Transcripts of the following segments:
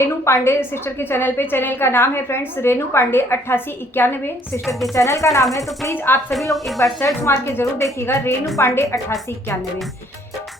Renu Pandey sister के channel पे। Channel का नाम है फ्रेंड्स रेनू पांडे 8891 सिस्टर के चैनल का नाम है। तो प्लीज़ आप सभी लोग एक बार सर्च मार के जरूर देखिएगा रेनू पांडे 8891।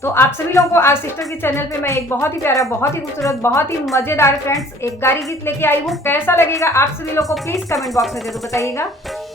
तो आप सभी लोगों को आज सिस्टर के चैनल पे मैं एक बहुत ही प्यारा, बहुत ही खूबसूरत, बहुत ही मज़ेदार फ्रेंड्स एक गारी गीत लेके आई हूँ। कैसा लगेगा आप सभी लोगों को प्लीज़ कमेंट बॉक्स में जरूर बताइएगा।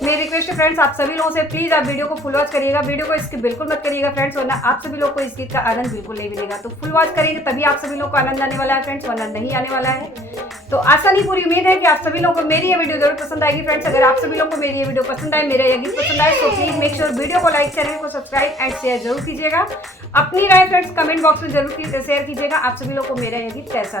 मेरी रिक्वेस्ट है फ्रेंड्स आप सभी लोगों से प्लीज़ आप वीडियो को फुल वॉच करिएगा, वीडियो को इसकी बिल्कुल मत करिएगा फ्रेंड्स, वरना आप सभी लोग को इस गीत का आनंद बिल्कुल नहीं मिलेगा। तो फुल वॉच करेंगे तभी आप सभी लोग को आनंद आने वाला है फ्रेंड्स, वरना नहीं आने वाला है। तो आशा नहीं पूरी उम्मीद है कि आप सभी लोगों को मेरी ये वीडियो जरूर पसंद आएगी फ्रेंड्स। अगर आप सभी लोगों को मेरी ये वीडियो पसंद आए, मेरा ये गीत पसंद आए, तो प्लीज मेक श्योर वीडियो को लाइक, चैनल को सब्सक्राइब एंड शेयर जरूर कीजिएगा। अपनी राय फ्रेंड्स कमेंट बॉक्स में जरूर शेयर कीजिएगा आप सभी लोगों को मेरा ये गीत कैसा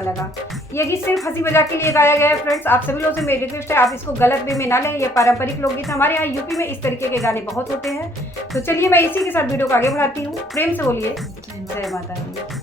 लगा। ये गीत सिर्फ हंसी मजाक के लिए गाया गया है फ्रेंड्स। आप सभी लोगों से मेरी रिक्वेस्ट है आप इसको गलत वे में ना लें। ये पारंपरिक लोकगीत हमारे यहाँ यूपी में इस तरीके के गाने बहुत होते हैं। तो चलिए मैं इसी के साथ वीडियो को आगे बढ़ाती हूँ। प्रेम से बोलिए जय माता दी।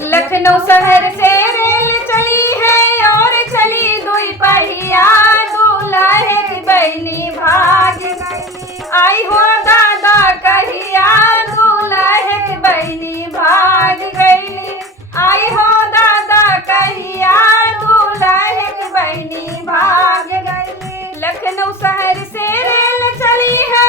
लखनऊ शहर से रेल चली है और चली दुई पहिया, दूल्हे बहनी भाग गई आई हो दादा कहिया, दूल्हे बहनी भाग गई आई हो दादा कहिया, दूल्हे बहनी भाग गई। लखनऊ शहर से रेल चली है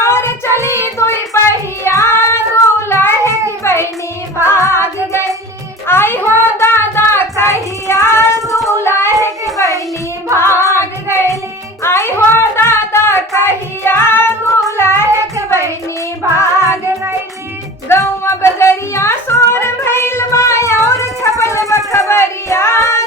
और चली दुई पहिया, दूल्हे बहनी भाग गई आई हो दादा कहिया, दूल्हे की बहनी भाग गई आई हो दादा कहिया, दूल्हे की बहनी भाग गई। गौवा बजरिया शोर भइल बा और छपल बा खबरिया,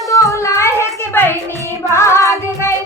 दूल्हे की बहनी भाग गई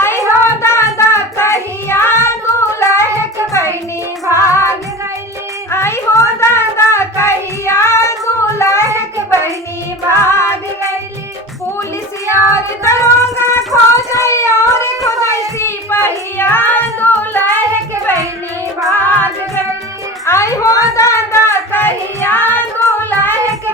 आई हो दादा कहिया, दूल्हे की बहनी भाग गई आई हो दादा कहिया, दूल्हे की बहनी भाग गई। पुलिस यार दरोगा खोजे और खोजे सिपहिया, दूल्हे की बहनी भाग गई आई हो दादा कहिया, दूल्हे की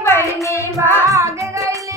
बहनी भाग गई।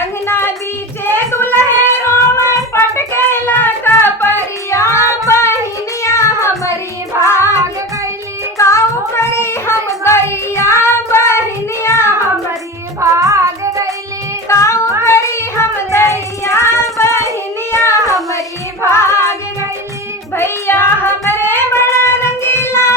अंगना बीचे दूल्हे रोवे पटकेला का परिया, बहनिया हमारी भाग गई काऊ करी हम दैया, बहनिया हमारी भाग गई काऊ करी हम दैया, बहनिया हमारी भाग गई। भैया हमरे बड़ा रंगीला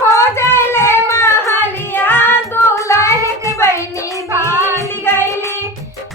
खोजले महलिया, दूल्हे की बहनी भाग गई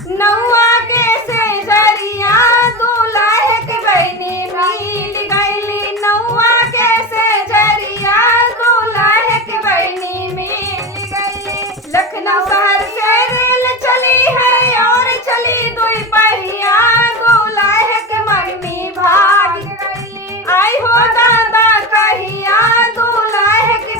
नौआ के से जरिया, दूल्हे की बहनी मिल गई नौआ के से जरिया, दूल्हे की बहनी मिल गई। लखनऊ शहर से रेल चली है और चली दुई पहिया, दूल्हे की बहनी भाग गई आई हो दादा कहिया, दूल्हे की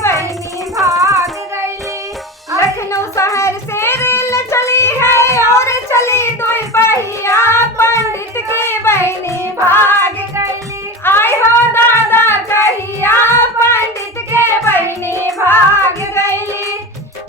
बहनी भाग गई। लखनऊ शहर से रेल चली है और चली दुई पहिया, पंडित की बहनी भाग गई आई हो दादा कहिया, पंडित के बहनी भाग गई।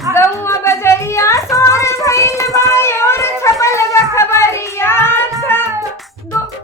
गौआ बजरिया शोर भइल बा और छपल बा खबरिया,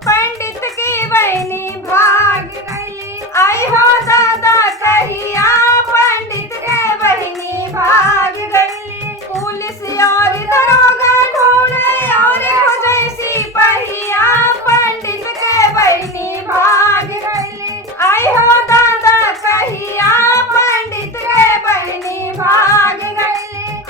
पंडित की बहनी भाग गई आई हो दादा कहिया, पंडित के बहनी भाग गई। पुलिस और दरोगा ढूंढे और खोजे सिपहिया, पंडित के बहनी भाग गई आई हो दादा कहिया, पंडित के बहनी भाग गई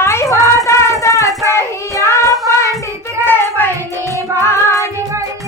आई हो दादा कहिया, पंडित के बहनी भाग गई।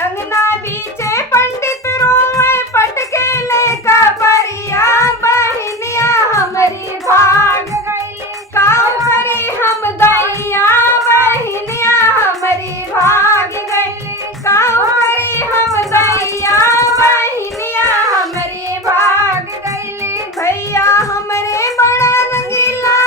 अंगना बीचे पंडित रोवे पटकेले का परिया, बहनिया हमारी भाग गई काऊ करी हम दैया, बहनिया हमारी भाग गई काऊ करी हम दैया, बहनिया हमारी भाग गई। भैया हमरे बड़ा रंगीला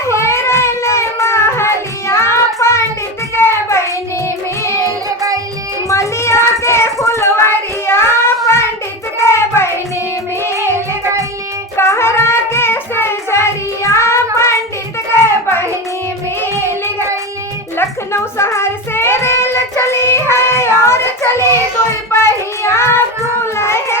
हेरले महलिया, पंडित के बहनी मिल गई मलिया के फुलवरिया, पंडित के बहनी मिल गई कहरा के सजरिया, पंडित के बहनी मिल गई। लखनऊ शहर से रेल चली है और चली दुई पहिया, दूल्हे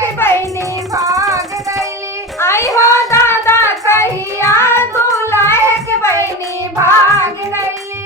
की बहनी भाग गई आई हो दादा कहिया, दूल्हे की बहनी भाग गई।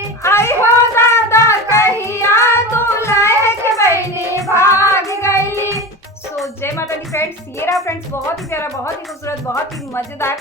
बहुत ही प्यारा, बहुत ही खूबसूरत, बहुत ही मजेदार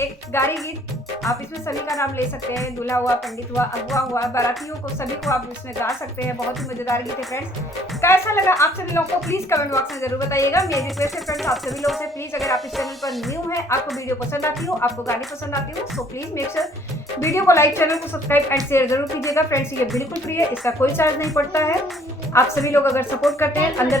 एक गारी गीत। आप इसमें सभी का नाम ले सकते हैं, दूल्हा हुआ, पंडित हुआ, अगुआ हुआ, बारातियों को सभी को आप इसमें गा सकते हैं। बहुत ही मजेदार गीत है फ्रेंड्स। कैसा लगा आप सभी लोगों को प्लीज कमेंट बॉक्स में जरूर बताइएगा। मेरी रिक्वेस्ट है फ्रेंड्स आप सभी लोगों से, प्लीज अगर आप इस चैनल पर न्यू है, आपको वीडियो पसंद आती हो, आपको गाने पसंद आती हो, so please make sure video को लाइक, चैनल को सब्सक्राइब एंड शेयर जरूर कीजिएगा फ्रेंड्स। ये बिल्कुल फ्री है, इसका कोई चार्ज नहीं पड़ता है। आप सभी लोग अगर सपोर्ट करते हैं, अंदर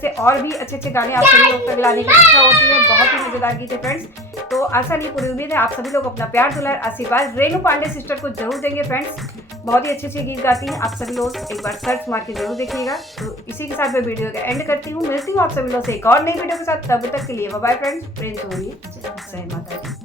से और भी अच्छे अच्छे गाने आप सभी लोग तक लाने की इच्छा होती है। बहुत ही मजेदार गीत है फ्रेंड्स। तो आशा नहीं पूरी उम्मीद है आप सभी लोग अपना प्यार, दुलार, आशीर्वाद रेनू पांडे सिस्टर को जरूर देंगे फ्रेंड्स। बहुत ही अच्छे अच्छे गीत गाती हैं। आप सभी लोग एक बार सर्च मार के जरूर देखिएगा। तो इसी के साथ मैं वीडियो का एंड करती हूँ। मिलती हूँ आप सभी लोग से एक और नई वीडियो के साथ। तब तक के लिए बाय बाय फ्रेंड्स। प्रेम से बोलिए जय माता दी।